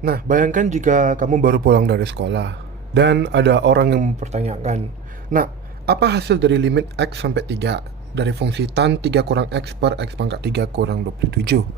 Nah, bayangkan jika kamu baru pulang dari sekolah dan ada orang yang mempertanyakan, "Nah, apa hasil dari limit X sampai 3 dari fungsi tan 3 kurang X per X pangkat 3 kurang 27?"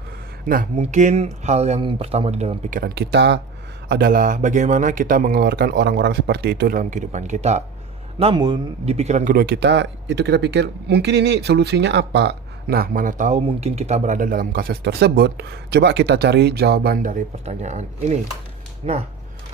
Nah, mungkin hal yang pertama di dalam pikiran kita adalah bagaimana kita mengeluarkan orang-orang seperti itu dalam kehidupan kita. Namun, di pikiran kedua kita, itu kita pikir, mungkin ini solusinya apa? Nah, mana tahu mungkin kita berada dalam kasus tersebut. Coba kita cari jawaban dari pertanyaan ini. Nah,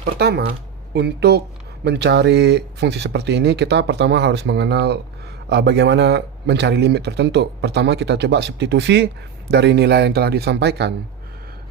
pertama, untuk mencari fungsi seperti ini, kita pertama harus mengenal bagaimana mencari limit tertentu. Pertama, kita coba substitusi dari nilai yang telah disampaikan.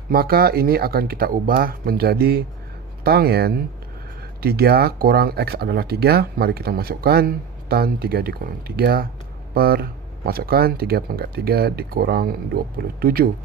Maka ini akan kita ubah menjadi tangen 3 kurang X adalah 3. Mari kita masukkan tan 3 dikurang 3 per masukkan 3 pangkat 3 dikurang 27.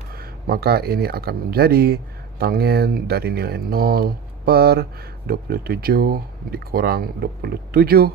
Maka ini akan menjadi tangen dari nilai 0 per 27 dikurang 27,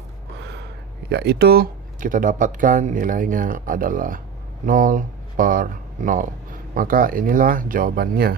yaitu kita dapatkan nilainya adalah 0 per 0. Maka inilah jawabannya.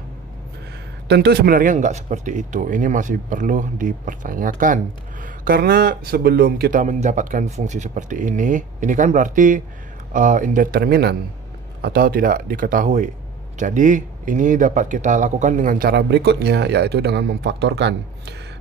Tentu sebenarnya nggak seperti itu. Ini masih perlu dipertanyakan. Karena sebelum kita mendapatkan fungsi seperti ini kan berarti indeterminan atau tidak diketahui. Jadi ini dapat kita lakukan dengan cara berikutnya, yaitu dengan memfaktorkan.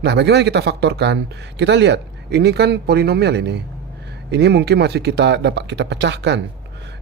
Nah, bagaimana kita faktorkan? Kita lihat, ini kan polinomial ini. Ini mungkin masih dapat kita pecahkan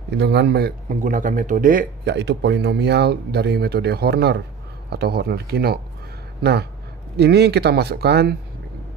dengan menggunakan metode, yaitu polinomial dari metode Horner atau Horner-Kino. Nah, ini kita masukkan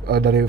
dari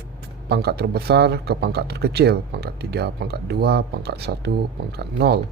pangkat terbesar ke pangkat terkecil, pangkat 3, pangkat 2, pangkat 1, pangkat 0.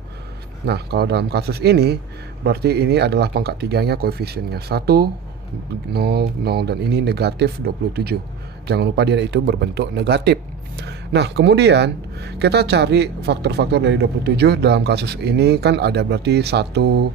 Nah, kalau dalam kasus ini, berarti ini adalah pangkat 3-nya koefisiennya 1, 0, 0, dan ini negatif 27. Jangan lupa dia itu berbentuk negatif. Nah, kemudian kita cari faktor-faktor dari 27. Dalam kasus ini kan ada berarti 1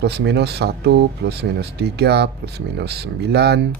plus minus 1 plus minus 3 plus minus 9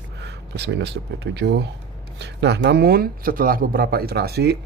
plus minus 27. Nah, namun setelah beberapa iterasi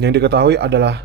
yang diketahui adalah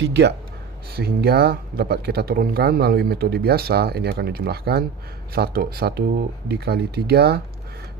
3, sehingga dapat kita turunkan melalui metode biasa. Ini akan dijumlahkan 1 dikali 3,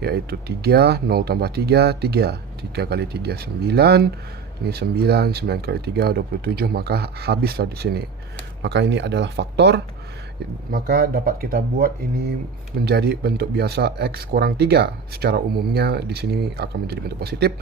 yaitu 3, 0 tambah 3, 3 kali 3, 9. Ini 9 kali 3, 27. Maka habislah di sini. Maka ini adalah faktor. Maka dapat kita buat ini menjadi bentuk biasa X kurang 3. Secara umumnya di sini akan menjadi bentuk positif,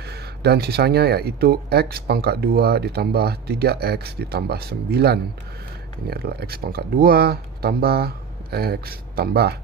dan sisanya yaitu X pangkat 2 ditambah 3X ditambah 9. Ini adalah X pangkat 2 tambah X tambah.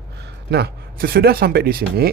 Nah, sesudah sampai di sini,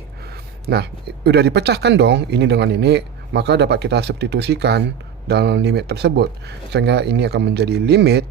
nah, udah dipecahkan dong ini dengan ini, maka dapat kita substitusikan dalam limit tersebut, sehingga ini akan menjadi limit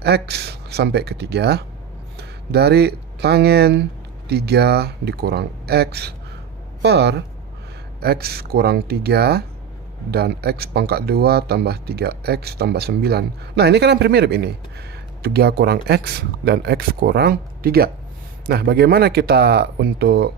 X sampai ke 3 dari tangen 3 dikurang X per X kurang 3 dan X pangkat 2 tambah 3X tambah 9. Nah, ini kan hampir mirip ini. 3 kurang X dan X kurang 3. Nah, bagaimana kita untuk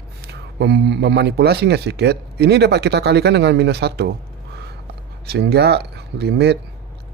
memanipulasinya sedikit? Ini dapat kita kalikan dengan minus 1, sehingga limit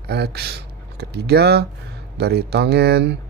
X ketiga dari tangen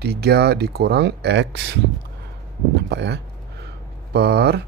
3 dikurang X, nampak ya, per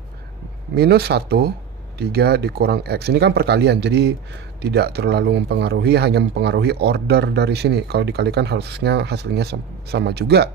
minus 1, 3 dikurang X. Ini kan perkalian, jadi tidak terlalu mempengaruhi, hanya mempengaruhi order dari sini. Kalau dikalikan harusnya hasilnya sama juga.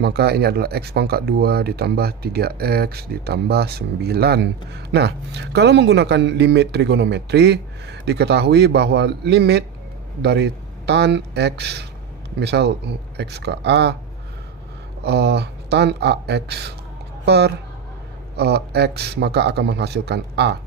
Maka ini adalah X pangkat 2 ditambah 3X ditambah 9. Nah, kalau menggunakan limit trigonometri, diketahui bahwa limit dari tan X, misal X ke A, tan AX per X, maka akan menghasilkan A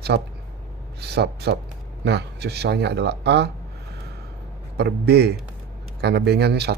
sub. Nah, sisanya adalah A per B. Karena B nya ini 1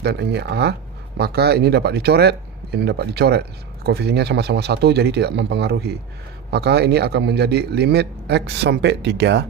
dan ini A, maka ini dapat dicoret, ini dapat dicoret. Koefisiennya sama-sama 1, jadi tidak mempengaruhi. Maka ini akan menjadi limit X sampai 3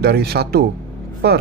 dari 1 per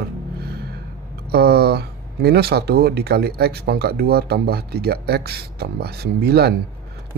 minus 1 dikali X pangkat 2 tambah 3X tambah 9.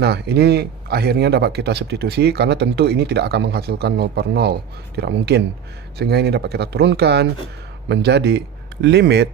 Nah, ini akhirnya dapat kita substitusi, karena tentu ini tidak akan menghasilkan 0 per 0, tidak mungkin. Sehingga ini dapat kita turunkan menjadi limit,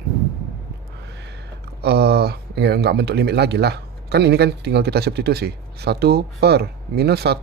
nggak bentuk limit lagi lah, Kan ini kan tinggal kita substitusi. 1 per minus 1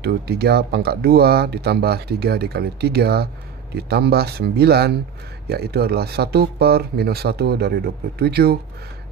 itu 3 pangkat 2 ditambah 3 dikali 3 ditambah 9, yaitu adalah 1 per minus 1 dari 27,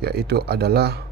yaitu adalah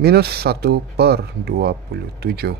minus 1 per 27.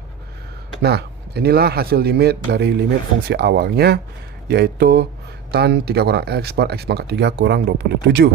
Nah, inilah hasil limit dari limit fungsi awalnya, yaitu tan 3 kurang X per X pangkat 3 kurang 27.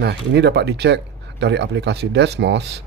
Nah, ini dapat dicek dari aplikasi Desmos.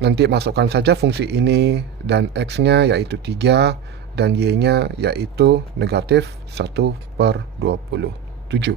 Nanti masukkan saja fungsi ini dan X-nya yaitu 3 dan Y-nya yaitu negatif 1 per 27.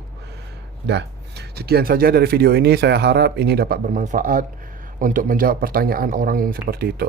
Dah, sekian saja dari video ini. Saya harap ini dapat bermanfaat untuk menjawab pertanyaan orang yang seperti itu.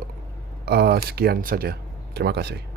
Sekian saja. Terima kasih.